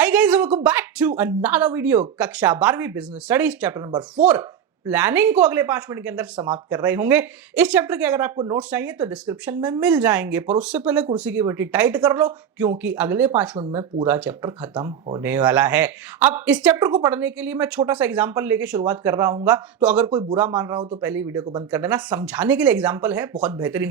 Hi guys, welcome back to another video. कक्षा 12वीं business studies chapter number 4 planning को अगले 5 मिनट के अंदर समाप्त कर रहे होंगे। इस चैप्टर के अगर आपको नोट्स चाहिए तो डिस्क्रिप्शन में मिल जाएंगे, पर उससे पहले कुर्सी की बेटी टाइट कर लो क्योंकि अगले 5 मिनट में पूरा चैप्टर खत्म होने वाला है। अब इस चैप्टर को पढ़ने के लिए मैं छोटा सा एग्जांपल लेके शुरुआत कर रहा हूँ, तो अगर कोई बुरा मान रहा हो तो पहले वीडियो को बंद कर देना। समझाने के लिए एग्जांपल है, बहुत बेहतरीन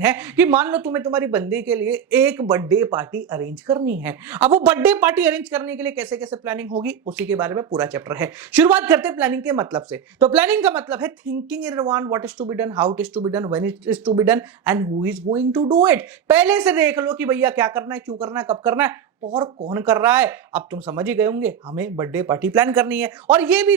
है कि मान लो तुम्हें तुम्हारी बंदी के लिए एक बर्थडे पार्टी अरेंज करनी है। अब वो बर्थडे पार्टी अरेंज करने के लिए कैसे कैसे प्लानिंग होगी उसी के बारे में पूरा चैप्टर है। शुरुआत करते हैं प्लानिंग के मतलब से। तो प्लानिंग का मतलब है thinking in advance what is to be done, how it is to be done, when it is to be done and who is going to do it. पहले से देख लो कि भैया क्या करना है, क्यों करना है, कब करना है और कौन कर रहा है। अब तुम समझ ही गए होंगे हमें बर्थडे पार्टी प्लान करनी है, और यह भी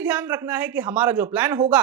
ध्यान रखना है कि हमारा जो प्लान होगा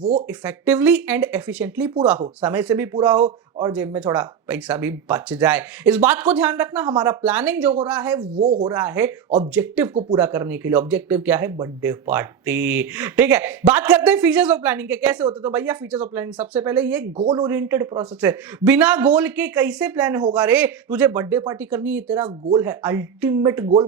वो इफेक्टिवली एंड एफिशिएंटली पूरा हो, समय से भी पूरा हो और जेब में थोड़ा पैसा भी बच जाए। इस बात को ध्यान रखना। हमारा प्लानिंग जो हो रहा है वो हो रहा है ऑब्जेक्टिव को पूरा करने के लिए। ऑब्जेक्टिव क्या है? Birthday party. ठीक है, बात करते हैं फीचर्स ऑफ प्लानिंग के। कैसे होते? तो भैया फीचर्स ऑफ प्लानिंग सबसे पहले ये गोल ओरिएंटेड प्रोसेस है। बिना गोल के कैसे प्लान होगा रे? तुझे बर्थडे पार्टी करनी है, तेरा गोल है, अल्टीमेट गोल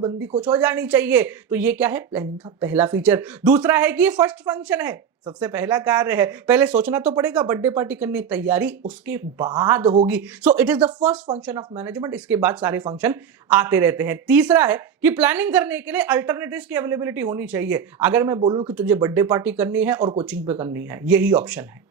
बंदी को हो जानी चाहिए। तो ये क्या है? प्लानिंग का पहला फीचर। दूसरा है कि फर्स्ट फंक्शन है, सबसे पहला कार्य है। पहले सोचना तो पड़ेगा, बर्थडे पार्टी करनी, तैयारी उसके बाद होगी। So it is the first function of management. इसके बाद सारे फंक्शन आते रहते हैं। तीसरा है कि प्लानिंग करने के लिए अल्टरनेटिव्स की अवेलेबिलिटी होनी चाहिए। अगर मैं बोलूं कि तुझे बर्थडे पार्टी करनी है और कोचिंग पे करनी है, यही ऑप्शन है,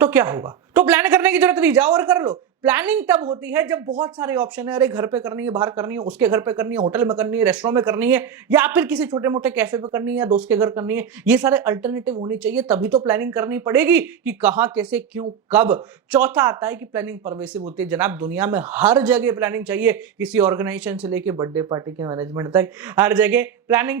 तो क्या होगा? तो प्लान करने की जरूरत नहीं, जाओ और कर लो। प्लानिंग तब होती है जब बहुत सारे ऑप्शन है। अरे घर पे करनी है, बाहर करनी है, उसके घर पे करनी है, होटल में करनी है, रेस्टोरेंट में करनी है, या फिर किसी छोटे मोटे कैफे पे करनी है, या दोस्त के घर करनी है। ये सारे अल्टरनेटिव होने चाहिए, तभी तो प्लानिंग करनी पड़ेगी कि कहां, कैसे, क्यों, कब। चौथा आता है कि प्लानिंग परवेसिव होती है। जनाब दुनिया में हर जगह प्लानिंग चाहिए, किसी ऑर्गेनाइजेशन से लेकर बर्थडे पार्टी के मैनेजमेंट तक हर जगह प्लानिंग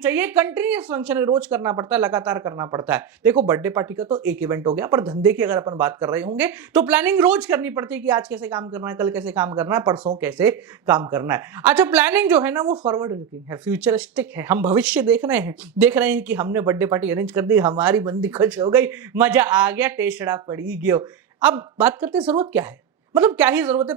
चाहिए। कंटिन्यूअस फंक्शन है, रोज करना पड़ता है, लगातार करना पड़ता है। देखो बर्थडे पार्टी का तो एक इवेंट हो गया, पर धंधे की अगर अपन बात कर रहे होंगे तो प्लानिंग रोज करनी पड़ती है कि आज कैसे काम करना है, कल कैसे काम करना है, परसों कैसे काम करना है। अच्छा, प्लानिंग जो है ना वो फॉरवर्ड लुकिंग है, फ्यूचरिस्टिक है। हम भविष्य देख रहे हैं कि हमने बर्थडे पार्टी अरेंज कर दी, हमारी बंदी खुश हो गई, मजा आ गया, टेस्टड़ा पड़ी गयो। अब बात करते हैं जरूरत क्या है, मतलब क्या ही जरूरत है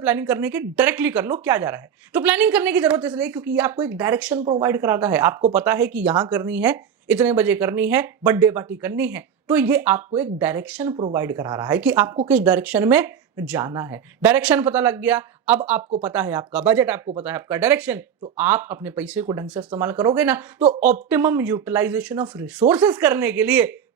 प्लानिंग करने की। डायरेक्टली कर लो, क्या जा रहा है। तो प्लानिंग करने की जरूरत इसलिए क्योंकि ये आपको एक डायरेक्शन प्रोवाइड कराता है। आपको पता है कि यहां करनी है, इतने बजे करनी है, बर्थडे पार्टी करनी है, तो ये आपको एक डायरेक्शन प्रोवाइड करा रहा है कि आपको किस डायरेक्शन में जाना है। डायरेक्शन पता लग गया, अब आपको पता है आपका बजट, आपको पता है आपका डायरेक्शन, तो आप अपने पैसे को ढंग से इस्तेमाल करोगे ना। तो ऑप्टिमम यूटिलाइजेशन ऑफ रिसोर्सेज करने के लिए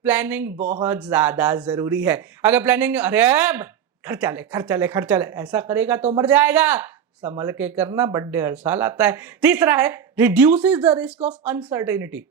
प्लानिंग बहुत ज्यादा जरूरी है। अगर प्लानिंग अरे खर्चा ले ऐसा करेगा तो मर जाएगा। संभल के करना, बर्थडे हर साल आता है। तीसरा है reduces the risk of uncertainty.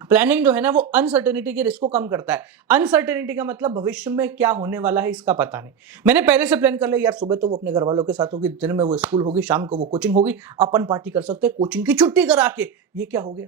Planning जो है ना वो अनसर्टेनिटी के रिस्क को कम करता है। अनसर्टेनिटी का मतलब भविष्य में क्या होने वाला है इसका पता नहीं। मैंने पहले से प्लान कर लिया, यार सुबह तो वो अपने घर वालों के साथ होगी, दिन में वो स्कूल होगी, शाम को वो कोचिंग होगी, अपन पार्टी कर सकते हैं कोचिंग की छुट्टी करा के। ये क्या हो गया?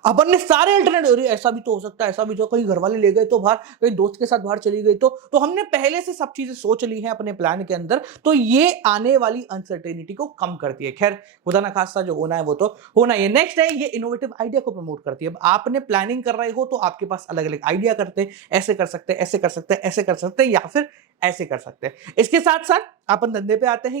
अपन ने सारे अल्टरनेटिव, ऐसा भी तो हो सकता है, ऐसा भी तो, कहीं घर वाले ले गए तो बाहर, कहीं दोस्त के साथ बाहर चली गई तो हमने पहले से सब चीजें सोच ली हैं अपने प्लान के अंदर। तो ये आने वाली अनसर्टेनिटी को कम करती है। खैर खुदा ना खास्ता जो होना है वो तो होना ही है। नेक्स्ट है ये इनोवेटिव आइडिया को प्रमोट करती है। अब आपने प्लानिंग कर रहे हो तो आपके पास अलग अलग आइडिया करते हैं, ऐसे कर सकते हैं, ऐसे कर सकते हैं, ऐसे कर सकते हैं, या फिर ऐसे कर सकते हैं। इसके साथ साथ अपन धंधे पे आते हैं,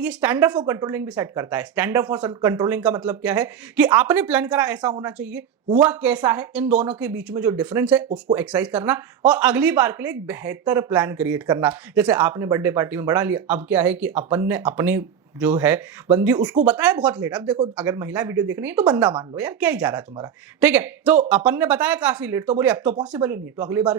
ये स्टैंडर्ड फॉर कंट्रोलिंग भी सेट करता है। स्टैंडर्ड फॉर कंट्रोलिंग का मतलब क्या है कि आपने प्लान करा ऐसा होना चाहिए, हुआ कैसा है, इन दोनों के बीच में जो डिफरेंस है उसको एक्सरसाइज करना और अगली बार के लिए एक बेहतर प्लान क्रिएट करना। जैसे आपने बर्थडे पार्टी में बढ़ा लिया, अब क्या है कि अपन ने अपनी जो है बंदी उसको बताया बहुत लेट। अब देखो अगर महिला वीडियो देख रही है तो बंदा मान लो, यार क्या ही जा रहा है तुम्हारा, ठीक है। तो अपन ने बताया काफी लेट, तो बोले अब तो पॉसिबल ही नहीं है, तो अगली बार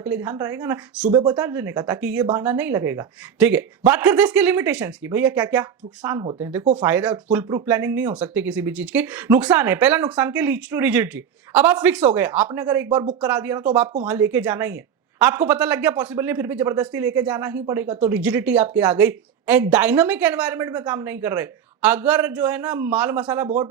के लिए ध्यान रहेगा ना सुबह बता देने का, ताकि ये बहाना नहीं लगेगा। ठीक है, बात करते हैं इसके लिमिटेशंस की। भैया क्या क्या नुकसान होते हैं? देखो फायदा, फुल प्रूफ प्लानिंग नहीं हो सकती किसी भी चीज की। नुकसान है, पहला नुकसान के लीड्स टू रिजिडिटी। अब आप फिक्स हो गए, आपने अगर एक बार बुक करा दिया ना तो अब आपको वहां लेके जाना ही है। आपको पता लग गया पॉसिबल नहीं, फिर भी जबरदस्ती लेके जाना ही पड़ेगा, तो रिजिडिटी आपके आ गई। डायनामिक एनवायरनमेंट में काम नहीं कर रहे। अगर जो है ना माल मसाला बहुत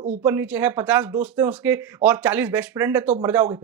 ऊपर नीचे है, 50 दोस्त हैं उसके और 40 बेस्ट फ्रेंड है, तो मर जाओगे।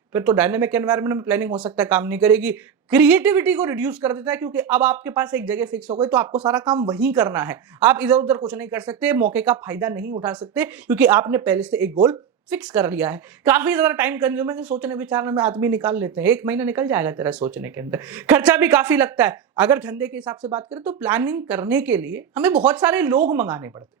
फिर तो डायनामिक एनवायरनमेंट में प्लानिंग हो सकता है काम नहीं करेगी। क्रिएटिविटी को रिड्यूस कर देता है, क्योंकि अब आपके पास एक जगह फिक्स हो गई तो आपको सारा काम वहीं करना है। आप इधर उधर कुछ नहीं कर सकते, मौके का फायदा नहीं उठा सकते, क्योंकि आपने पहले से एक गोल फिक्स कर लिया है। काफी ज्यादा टाइम कंज्यूमिंग है, सोचने विचारने में आदमी निकाल लेते हैं, 1 महीना निकल जाएगा तेरा सोचने के अंदर। खर्चा भी काफी लगता है। अगर धंधे के हिसाब से बात करें तो प्लानिंग करने के लिए हमें बहुत सारे लोग मंगाने पड़ते हैं।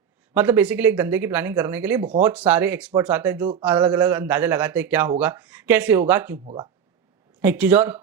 मतलब बेसिकली एक धंधे की प्लानिंग करने के लिए बहुत सारे एक्सपर्ट्स आते हैं जो अलग अलग अंदाजा लगाते हैं क्या होगा, कैसे होगा, क्यों होगा। एक चीज और,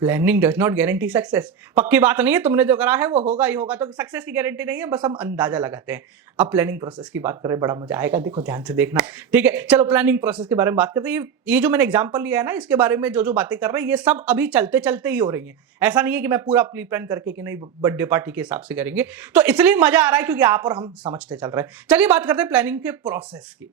planning does not guarantee success. पक्की बात नहीं है, तुमने जो करा है वो होगा ही होगा, तो सक्सेस की गारंटी नहीं है, बस हम अंदाजा लगाते हैं। अब प्लानिंग प्रोसेस की बात करें, बड़ा मजा आएगा, देखो ध्यान से देखना, ठीक है। चलो प्लानिंग प्रोसेस के बारे में बात करते हैं। ये जो मैंने एग्जांपल लिया है ना, इसके बारे में जो जो बातें कर रहे हैं ये सब अभी चलते चलते ही हो रही है। ऐसा नहीं है कि मैं पूरा प्री प्लान करके कि नहीं बर्थडे पार्टी के हिसाब से करेंगे, तो इसलिए मजा आ रहा है क्योंकि आप और हम समझते चल रहे हैं। चलिए बात करते हैं प्लानिंग के प्रोसेस की।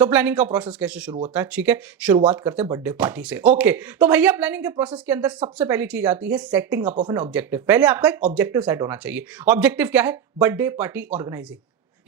तो प्लानिंग का प्रोसेस कैसे शुरू होता है, ठीक है, शुरुआत करते हैं बर्थडे पार्टी से। ओके, तो भैया प्लानिंग के प्रोसेस के अंदर सबसे पहली चीज आती है setting up of an objective. पहले आपका एक ऑब्जेक्टिव सेट होना चाहिए। ऑब्जेक्टिव क्या है? Birthday party organizing.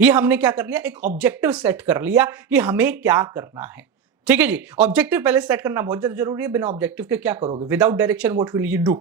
ये हमने क्या कर लिया, एक ऑब्जेक्टिव सेट कर लिया कि हमें क्या करना है, ठीक है जी। ऑब्जेक्टिव पहले सेट करना बहुत ज्यादा जरूरी है, बिना ऑब्जेक्टिव के क्या करोगे, without direction what will you do.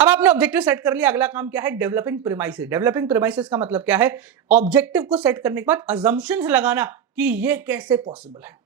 अब आपने ऑब्जेक्टिव सेट कर लिया, अगला काम क्या है, डेवलपिंग प्रीमाइसेस। डेवलपिंग प्रीमाइसेस का मतलब क्या है, ऑब्जेक्टिव को सेट करने के बाद अजम्पशंस लगाना कि ये कैसे पॉसिबल है,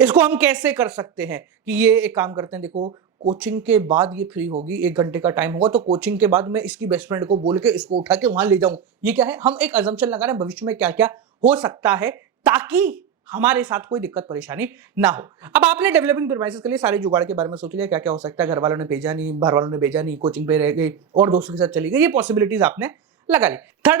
इसको हम कैसे कर सकते हैं। कि ये एक काम करते हैं, देखो कोचिंग के बाद ये फ्री होगी, 1 घंटे का टाइम होगा, तो कोचिंग के बाद मैं इसकी बेस्ट फ्रेंड को बोल के इसको उठा के वहां ले जाऊं। ये क्या है, हम एक अजम्पशन लगा रहे हैं भविष्य में क्या क्या हो सकता है, ताकि हमारे साथ कोई दिक्कत परेशानी ना हो। अब आपने डेवलपिंग प्रीमाइसेस के लिए सारे जुगाड़ के बारे में सोच लिया, क्या क्या हो सकता है, घर वालों ने भेजा नहीं, बाहर वालों ने भेजा नहीं, कोचिंग पे रह गई और दोस्तों के साथ चली गई, ये पॉसिबिलिटीज आपने लगा ली। थर्ड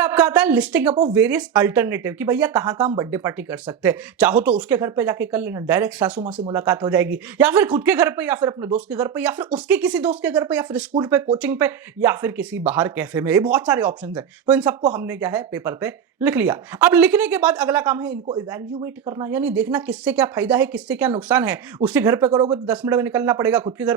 आपका आता है listing up of various alternative, कि भैया कहां कहां बर्थडे पार्टी कर सकते हैं। चाहो तो उसके घर पे जाके कर लेना, डायरेक्ट सासू मां से मुलाकात हो जाएगी, या फिर खुद के घर पे, या फिर अपने दोस्त के घर पे, या फिर उसके किसी दोस्त के घर पे, या फिर स्कूल पे, कोचिंग पे, या फिर किसी बाहर कैफे में। ये बहुत सारे ऑप्शंस हैं, तो इन सबको हमने क्या है पेपर पे लिख लिया। अब लिखने के बाद अगला काम है इनको इवैल्यूएट करना, यानी देखना किससे क्या फायदा है, किससे क्या नुकसान है। उसके घर पे करोगे तो 10 मिनट में निकलना पड़ेगा, खुद के घर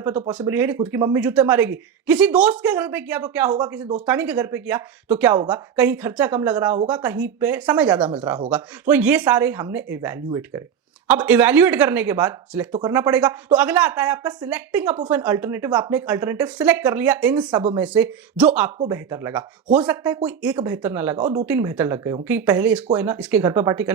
पे तो पॉसिबल है नहीं, खुद की मम्मी जूते मारेगी। किसी दोस्त के घर पे किया तो क्या होगा, किसी दोस्तानी के घर पे किया तो क्या होगा, कहीं खर्चा कम लग रहा होगा, कहीं पे समय ज्यादा मिल रहा होगा। तो ये सारे हमने इवैल्यूएट करे। अब इवैल्यूएट करने के बाद सिलेक्ट तो करना पड़ेगा, तो अगला आता है आपका selecting up of an alternative. आपने एक अल्टरनेटिव सिलेक्ट कर लिया इन सब में से जो आपको बेहतर लगा। हो सकता है कोई एक बेहतर ना लगा और 2-3 बेहतर लग गए हो, कि पहले इसको है ना इसके घर पे पार्टी कर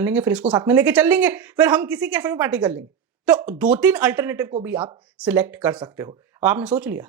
लेंगे, फिर इसको साथ में लेके चल लेंगे, फिर हम किसी कैफे में पार्टी कर लेंगे। तो 2-3 अल्टरनेटिव को भी आप सिलेक्ट कर सकते हो। अब आपने सोच लिया,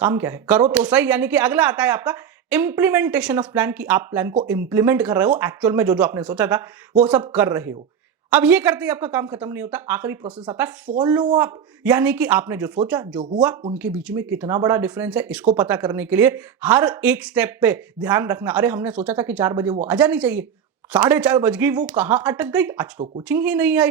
काम क्या है, करो तो सही। यानी कि अगला आता है आपका इंप्लीमेंटेशन ऑफ प्लान, की आप प्लान को इंप्लीमेंट कर रहे हो, एक्चुअल में जो जो आपने सोचा था वो सब कर रहे हो। अब ये करते ही आपका काम खत्म नहीं होता, आखिरी प्रोसेस आता है फॉलो अप, यानी कि आपने जो सोचा, जो हुआ, उनके बीच में कितना बड़ा डिफरेंस है, इसको पता करने के लिए हर एक स्टेप पे ध्यान रखना। अरे हमने सोचा था कि 4 बजे वो आ जानी चाहिए, 4:30 बज गई, वो कहां अटक गई, आज तो कोचिंग ही नहीं आई।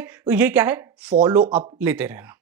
तो ये क्या है, फॉलो अप लेते रहना।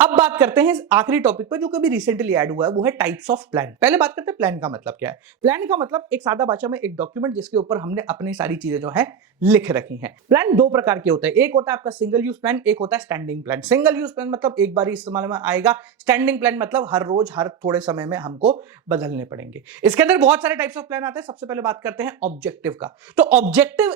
अब बात करते हैं आखिरी टॉपिक पे जो कभी रिसेंटली ऐड हुआ है, वो है टाइप्स ऑफ प्लान। पहले बात करते हैं प्लान का मतलब क्या है। प्लान का मतलब एक सादा भाषा में एक डॉक्यूमेंट जिसके ऊपर हमने अपनी सारी चीजें जो है लिख रखी हैं। प्लान 2 प्रकार के होते हैं, एक होता है आपका सिंगल यूज प्लान, एक होता है standing plan. Single use plan मतलब एक बार ही इस्तेमाल में आएगा, स्टैंडिंग प्लान मतलब हर रोज हर थोड़े समय में हमको बदलने पड़ेंगे। इसके अंदर बहुत सारे टाइप्स ऑफ प्लान आते हैं। सबसे पहले बात करते हैं ऑब्जेक्टिव का। तो ऑब्जेक्टिव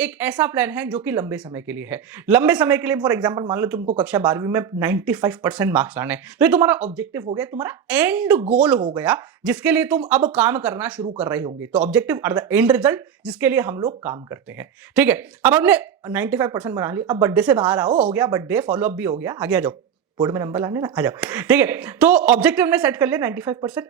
एक ऐसा प्लान है जो कि लंबे समय के लिए है। लंबे समय के लिए फॉर एग्जाम्पल मान लो तुमको कक्षा 12वीं में 95% मार्क्स लाने, तो ये तुम्हारा ऑब्जेक्टिव हो गया, तुम्हारा एंड गोल हो गया, जिसके लिए तुम अब काम करना शुरू कर रहे होंगे। तो objective are the end result, जिसके लिए हम लोग काम करते हैं, ठीक है। अब हमने 95% बना लिया, अब बर्थडे से बाहर आओ, हो गया बर्थडे, फॉलो अप भी हो गया, आगे आ जाओ, बोर्ड में नंबर लाने ना, आ जाओ, ठीक है। तो ऑब्जेक्टिव हमने सेट कर लिया 95%।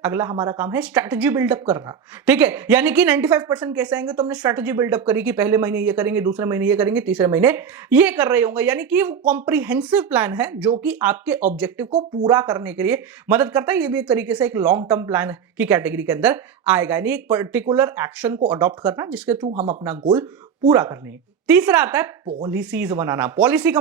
अगला हमारा काम है स्ट्रैटेजी बिल्डअप करना, ठीक है। यानी कि 95% कैसे आएंगे, तो हमने स्ट्रैटेजी बिल्डअप करी कि पहले महीने ये करेंगे, दूसरे महीने ये करेंगे, तीसरे महीने ये कर रहे होंगे। यानी कि वो कॉम्प्रिहेंसिव प्लान है जो कि आपके ऑब्जेक्टिव को पूरा करने के लिए मदद करता है। ये भी एक तरीके से एक लॉन्ग टर्म प्लान की कैटेगरी के अंदर आएगा, यानी एक पर्टिकुलर एक्शन को अडॉप्ट करना जिसके थ्रू हम अपना गोल पूरा कर लें। तीसरा आता है पॉलिसीज बनाना। पॉलिसी का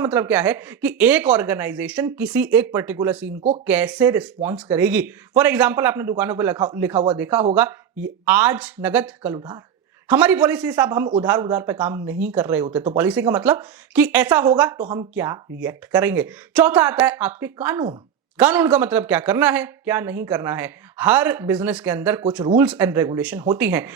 मतलब क्या है कि एक ऑर्गेनाइजेशन किसी एक पर्टिकुलर सीन को कैसे रिस्पॉन्स करेगी। फॉर एग्जांपल आपने दुकानों पे लिखा हुआ देखा होगा, ये आज नगद कल उधार। हमारी पॉलिसी साहब हम उधार पे काम नहीं कर रहे होते, तो पॉलिसी का मतलब कि ऐसा होगा तो हम क्या रिएक्ट करेंगे। चौथा आता है आपके कानून। कानून का मतलब क्या करना है, क्या नहीं करना है। हर बिजनेस के अंदर कुछ रूल्स एंड रेगुलेशन होती हैं,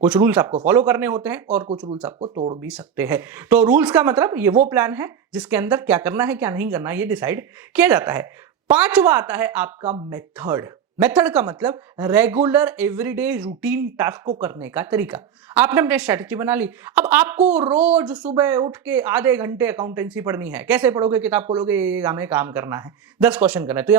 कुछ रूल्स आपको फॉलो करने होते हैं और कुछ रूल्स आपको तोड़ भी सकते हैं। तो रूल्स का मतलब ये वो प्लान है जिसके अंदर क्या करना है क्या नहीं करना है ये डिसाइड किया जाता है। पांचवा आता है आपका मेथड। मेथड का मतलब रेगुलर एवरीडे रूटीन टास्क को करने का तरीका। आपने अपनी स्ट्रेटजी बना ली, अब आपको रोज सुबह उठ के आधे घंटे अकाउंटेंसी पढ़नी है। कैसे पढ़ोगे, किताब खोलोगे, हमें काम करना है, 10 क्वेश्चन करना है। तो ये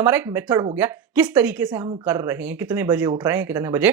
हमारा एक मेथड हो गया, किस तरीके से हम कर रहे हैं, कितने बजे उठ रहे हैं, कितने बजे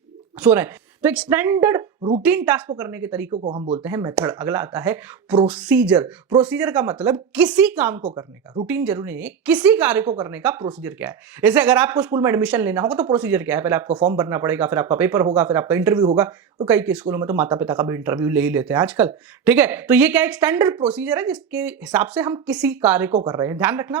सो रहे हैं। तो एक स्टैंडर्ड रूटीन टास्क को करने के तरीकों को हम बोलते हैं मेथड। अगला आता है प्रोसीजर। प्रोसीजर का मतलब किसी काम को करने का, रूटीन जरूरी नहीं है, किसी कार्य को करने का प्रोसीजर क्या है। जैसे अगर आपको स्कूल में एडमिशन लेना होगा तो प्रोसीजर क्या है, पहले आपको फॉर्म भरना पड़ेगा, फिर आपका पेपर होगा, फिर आपका इंटरव्यू होगा। तो कई के स्कूलों में तो माता पिता का भी इंटरव्यू ले ही लेते हैं आजकल, ठीक है। तो ये क्या एक स्टैंडर्ड प्रोसीजर है जिसके हिसाब से हम किसी कार्य को कर रहे हैं। ध्यान रखना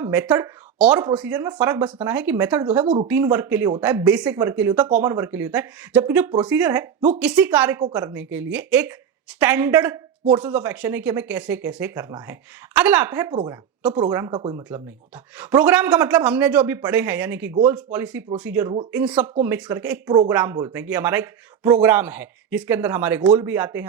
मेथड और प्रोसीजर में फर्क बस इतना है कि मेथड जो है वो रूटीन वर्क के लिए होता है, बेसिक वर्क के लिए होता है, कॉमन वर्क के लिए होता है, जबकि जो प्रोसीजर है वो किसी कार्य को करने के लिए एक स्टैंडर्ड कोर्सेज ऑफ एक्शन है कि हमें कैसे कैसे करना है। अगला आता है प्रोग्राम। तो प्रोग्राम का कोई मतलब नहीं होता। प्रोग्राम का मतलब हमने जो अभी पढ़े हैं, यानी कि गोल्स, पॉलिसी, प्रोसीजर, रूल, इन सबको मिक्स करके एक प्रोग्राम बोलते हैं कि हमारा एक प्रोग्राम है जिसके अंदर हमारे गोल भी आते हैं,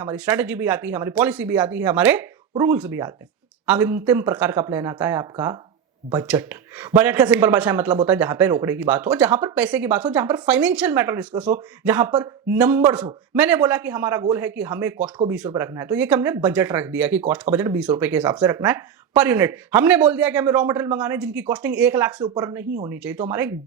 हमारी स्ट्रेटेजी भी आती है, हमारी पॉलिसी भी आती है, हमारे रूल्स भी आते हैं। अंतिम प्रकार का प्लान आता है आपका बजट। बजट का सिंपल भाषा में मतलब होता है जहां पे रोकड़े की बात हो, जहां पर पैसे की बात हो, जहां पर फाइनेंशियल मैटर डिस्कस हो, जहां पर नंबर्स हो। मैंने बोला कि हमारा गोल है कि हमें कॉस्ट को 20 रुपए रखना है, तो ये हमने बजट रख दिया कि कॉस्ट का बजट 20 रुपए के हिसाब से रखना है पर यूनिट। हमने बोल दिया कि हमें रॉ मटेरियल मंगाने जिनकी कॉस्टिंग 1 लाख से ऊपर नहीं होनी चाहिए, तो हमारा एक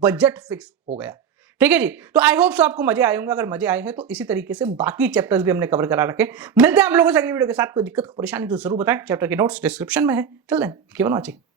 बजट फिक्स हो गया। ठीक है जी। तो आई होप सो आपको मजे आए होंगे। अगर मजे आए हैं तो इसी तरीके से बाकी चैप्टर्स भी हमने कवर करा रखे। मिलते हैं हम लोगों से अगली वीडियो के साथ। कोई दिक्कत, परेशानी तो जरूर बताएं। चैप्टर के नोट्स डिस्क्रिप्शन में है। Till then keep on watching.